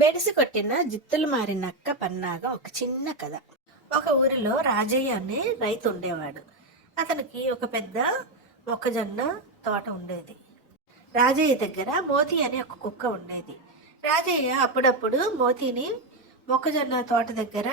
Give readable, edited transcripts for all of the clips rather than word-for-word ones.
బెడిసి కొట్టిన జిత్తులు మారిన నక్క పన్నాగా ఒక చిన్న కథ. ఒక ఊరిలో రాజయ్య అనే రైతు ఉండేవాడు. అతనికి ఒక పెద్ద మొక్కజొన్న తోట ఉండేది. రాజయ్య దగ్గర మోతి అనే ఒక కుక్క ఉండేది. రాజయ్య అప్పుడప్పుడు మోతిని మొక్కజొన్న తోట దగ్గర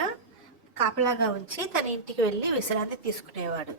కాపలాగా ఉంచి తన ఇంటికి వెళ్ళి విశ్రాంతి తీసుకునేవాడు.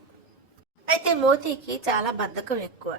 అయితే మోతికి చాలా బద్ధకం ఎక్కువ.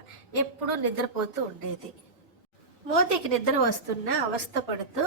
ఎప్పుడూ నిద్రపోతూ ఉండేది. మోతికి నిద్ర వస్తున్న అవస్థ పడుతూ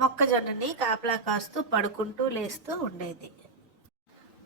మొక్కజొన్నని కాపలా కాస్తూ పడుకుంటూ లేస్తూ ఉండేది.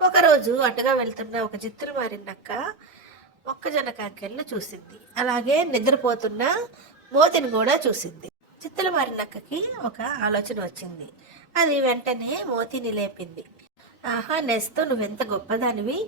ఒకరోజు అటుగా వెళ్తున్న ఒక జిత్తులు మారిన నక్క మొక్కజొన్న కంకెలను చూసింది. అలాగే నిద్రపోతున్న మోతిని కూడా చూసింది. జిత్తులు మారిన నక్కకి ఒక ఆలోచన వచ్చింది. అది వెంటనే మోతిని లేపింది. ఆహా నెస్తో, నువ్వెంత గొప్పదానివి,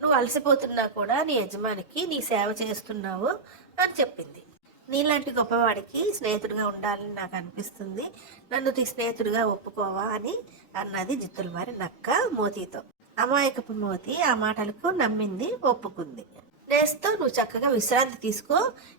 నువ్వు అలసిపోతున్నా కూడా నీ యజమానికి నీ సేవ చేస్తున్నావు అని చెప్పింది. నీలాంటి గొప్పవాడికి స్నేహితుడిగా ఉండాలని నాకు అనిపిస్తుంది, నన్ను నీ స్నేహితుడిగా ఒప్పుకోవా అని అన్నది జిత్తులు మారి నక్క మోతితో. అమాయకపు మోతి ఆ మాటలకు నమ్మింది, ఒప్పుకుంది. నేస్తో, నువ్వు చక్కగా విశ్రాంతి తీసుకో,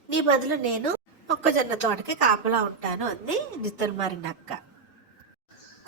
నీ బదులు నేను మొక్కజొన్న తోటకి కాపలా ఉంటాను అంది జిత్తులు మారి నక్క.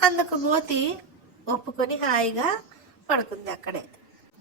అందుకు మోతి ఒప్పుకొని హాయిగా పడుకుంది అక్కడే.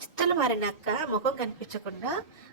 జిత్తులు మారి నక్క ముఖం కనిపించకుండా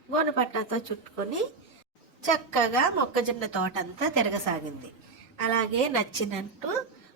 గోనెపట్టాతో చుట్టుకొని చక్కగా మొక్కజొన్న తోటంతా తిరగసాగింది. అలాగే నచ్చినట్టు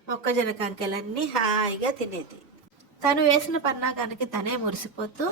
మొక్కజొన్న కంకెలన్నీ హాయిగా తినేది. తను వేసిన పన్నాగానికి తనే మురిసిపోతూ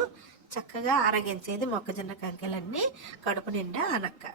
చక్కగా ఆరగించేది మొక్కజొన్న కంకెలన్నీ కడుపు నిండా అనక్క.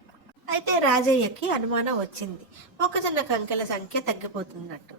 అయితే రాజయ్యకి అనుమానం వచ్చింది, మొక్కజొన్న కంకెల సంఖ్య తగ్గిపోతున్నట్టు.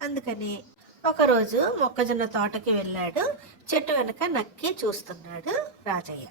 అందుకని ఒకరోజు మొక్కజొన్న తోటకి వెళ్ళాడు. చెట్టు వెనక నక్కి చూస్తున్నాడు రాజయ్య.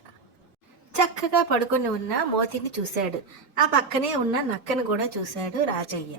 చక్కగా పడుకొని ఉన్న మోతిని చూశాడు. ఆ పక్కనే ఉన్న నక్కను కూడా చూశాడు రాజయ్య.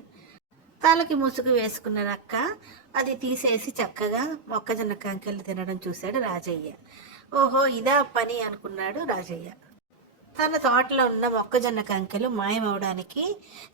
తలకి ముసుగు వేసుకున్న నక్క అది తీసేసి చక్కగా మొక్కజొన్న కంకెలు తినడం చూశాడు రాజయ్య. ఓహో, ఇదా పని అనుకున్నాడు రాజయ్య. తన తోటలో ఉన్న మొక్కజొన్న కంకెలు మాయమవడానికి,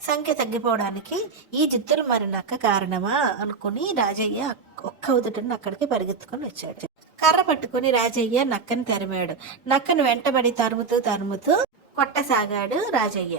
సంఖ్య తగ్గిపోవడానికి ఈ జిత్తులు మారి నక్క కారణమా అనుకుని రాజయ్య ఒక్క ఉదుటను అక్కడికి పరిగెత్తుకొని వచ్చాడు. కర్ర పట్టుకుని రాజయ్య నక్కని తరిమాడు. నక్కను వెంటబడి తరుముతూ కొట్టసాగాడు రాజయ్య.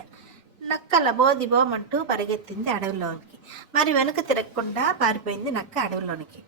నక్క లబోదిబోమంటూ పరిగెత్తింది అడవిలోనికి. మరి వెనక తిరగకుండా పారిపోయింది నక్క అడవిలోనికి.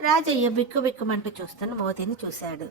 రాజయ్య బిక్కుబిక్కుమంటూ చూస్తున్న మోతిని చూశాడు.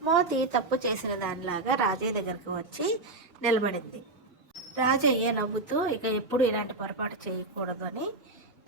మోతి తప్పు చేసిన దానిలాగా రాజయ్య దగ్గరకు వచ్చి నిలబడింది. రాజయ్య నవ్వుతూ ఇక ఎప్పుడు ఇలాంటి పొరపాటు చేయకూడదు అని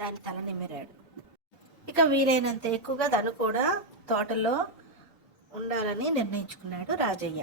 దాని తల నిమిరాడు. ఇక వీలైనంత ఎక్కువగా తను కూడా తోటలో ఉండాలని నిర్ణయించుకున్నాడు రాజయ్య.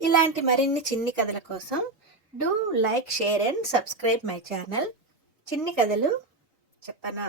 ఇలాంటి మరిన్ని చిన్ని కథల కోసం do like, share and subscribe my channel. చిన్ని కథలు చెప్పనా.